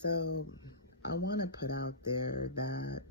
So I want to put out there that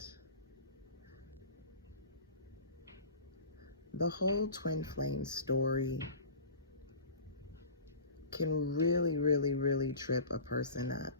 the whole twin flame story can really, really, really trip a person up.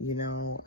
You know,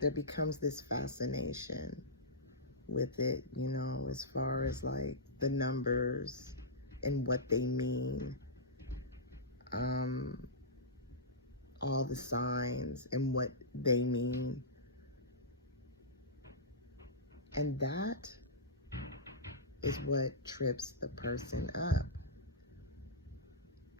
there becomes this fascination with it, you know, as far as like the numbers and what they mean, all the signs and what they mean. And that is what trips the person up.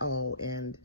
Oh, and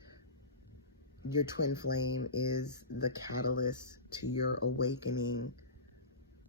your twin flame is the catalyst to your awakening.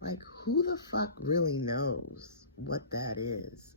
Like, who the fuck really knows what that is?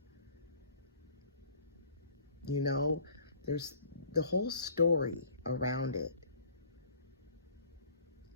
You know, there's the whole story around it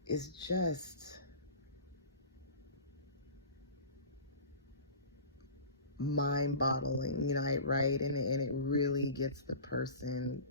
is just mind-boggling, you know, right? And it really gets the person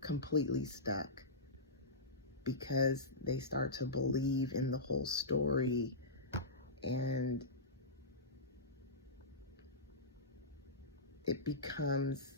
completely stuck because they start to believe in the whole story, and it becomes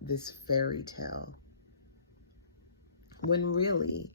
this fairy tale when really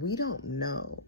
we don't know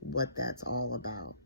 what that's all about.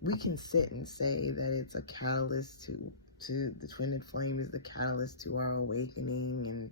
We can sit and say that it's a catalyst to the twin flame is the catalyst to our awakening, and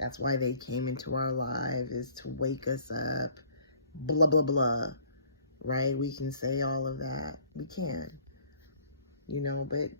that's why they came into our life, is to wake us up, blah, blah, blah, right? We can say all of that. We can, you know, but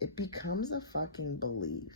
it becomes a fucking belief.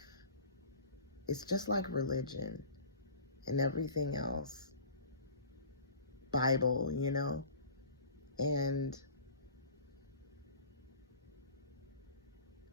It's just like religion and everything else. Bible, you know? And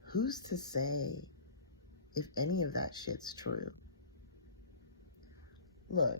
who's to say if any of that shit's true? Look,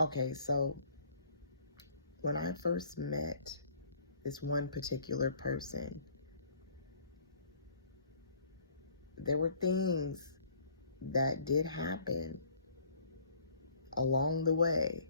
okay, so when I first met this one particular person, there were things that did happen along the way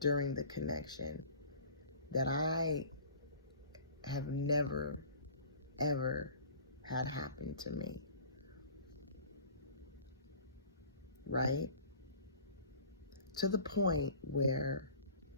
during the connection that I have never, ever had happen to me. Right? To the point where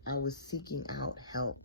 I was seeking out help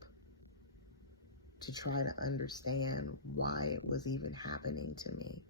to try to understand why it was even happening to me.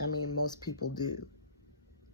I mean, most people do,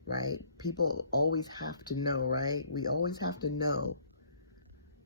right? People always have to know, right? We always have to know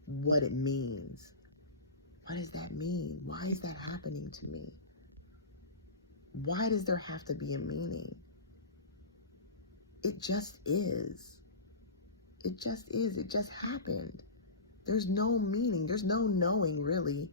what it means. What does that mean? Why is that happening to me? Why does there have to be a meaning? It just is. It just is. It just happened. There's no meaning. There's no knowing, really.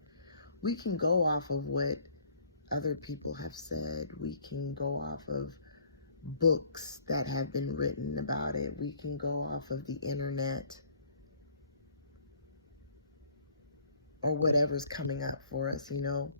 We can go off of what other people have said. We can go off of books that have been written about it. We can go off of the internet or whatever's coming up for us, you know.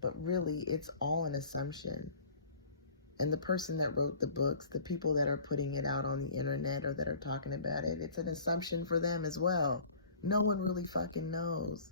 But really, it's all an assumption. And the person that wrote the books, the people that are putting it out on the internet or that are talking about it, it's an assumption for them as well. No one really fucking knows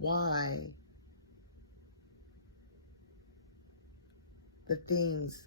why the things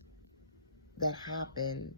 that happen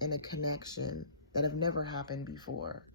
in a connection that have never happened before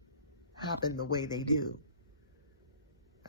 happen the way they do.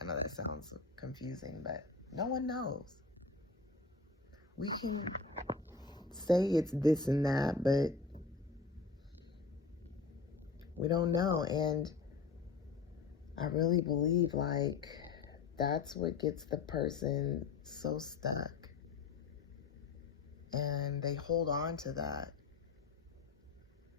I know that sounds confusing, but no one knows. We can say it's this and that, but we don't know. And I really believe like that's what gets the person so stuck, and they hold on to that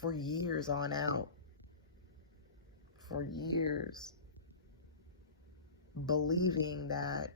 for years on out, for years, believing that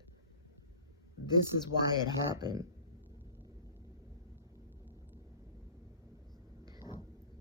this is why it happened.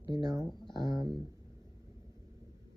You know,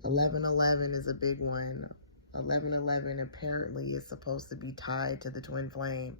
11/11 is a big one. 1111 apparently is supposed to be tied to the twin flame.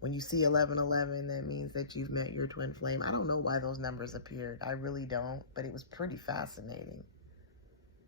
When you see 1111, that means that you've met your twin flame. I don't know why those numbers appeared. I really don't, but it was pretty fascinating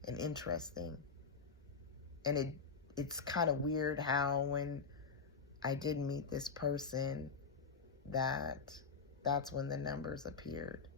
and interesting. And it's kind of weird how when I did meet this person, that's when the numbers appeared.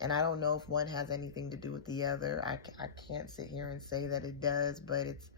And I don't know if one has anything to do with the other. I can't sit here and say that it does, but it's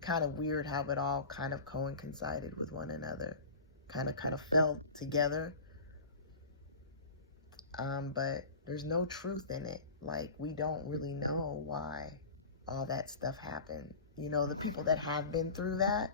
kind of weird how it all kind of coincided with one another. Kind of fell together. But there's no truth in it. Like, we don't really know why all that stuff happened. You know, the people that have been through that,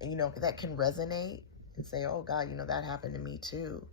and, you know, that can resonate and say, oh, God, you know, that happened to me too.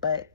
But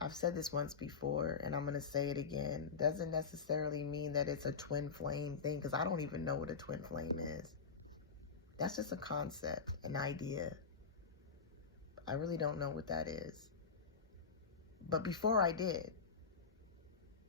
I've said this once before, and I'm going to say it again. Doesn't necessarily mean that it's a twin flame thing, because I don't even know what a twin flame is. That's just a concept, an idea. I really don't know what that is. But before I did,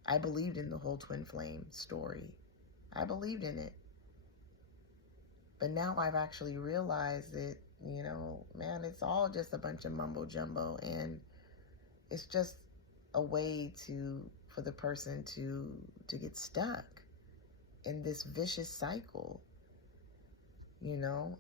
I believed in the whole twin flame story. I believed in it. But now I've actually realized that, you know, man, it's all just a bunch of mumbo jumbo, and it's just a way for the person to get stuck in this vicious cycle. You know,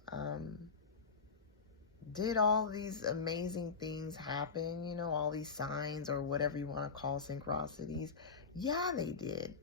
did all these amazing things happen, you know, all these signs or whatever you want to call synchronicities? Yeah, they did,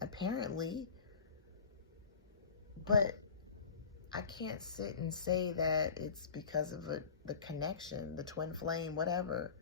apparently. But I can't sit and say that it's because of the connection, the twin flame, whatever,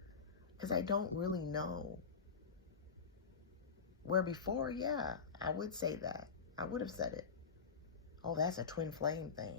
because I don't really know. Where before, yeah, I would say that. I would have said it. Oh, that's a twin flame thing.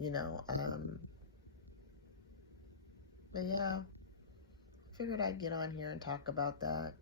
You know, but yeah, figured I'd get on here and talk about that,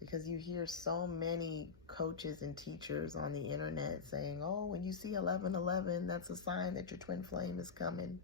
because you hear so many coaches and teachers on the internet saying, oh, when you see 1111, that's a sign that your twin flame is coming.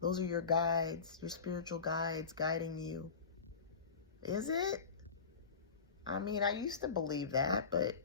Those are your guides, your spiritual guides guiding you. Is it? I mean, I used to believe that, but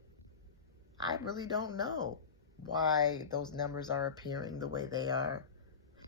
I really don't know why those numbers are appearing the way they are.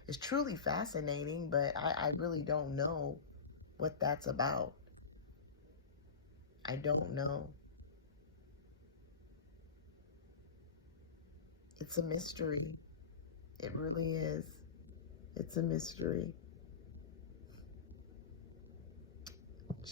It's truly fascinating, but I really don't know what that's about. I don't know. It's a mystery. It really is. It's a mystery.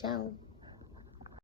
Ciao.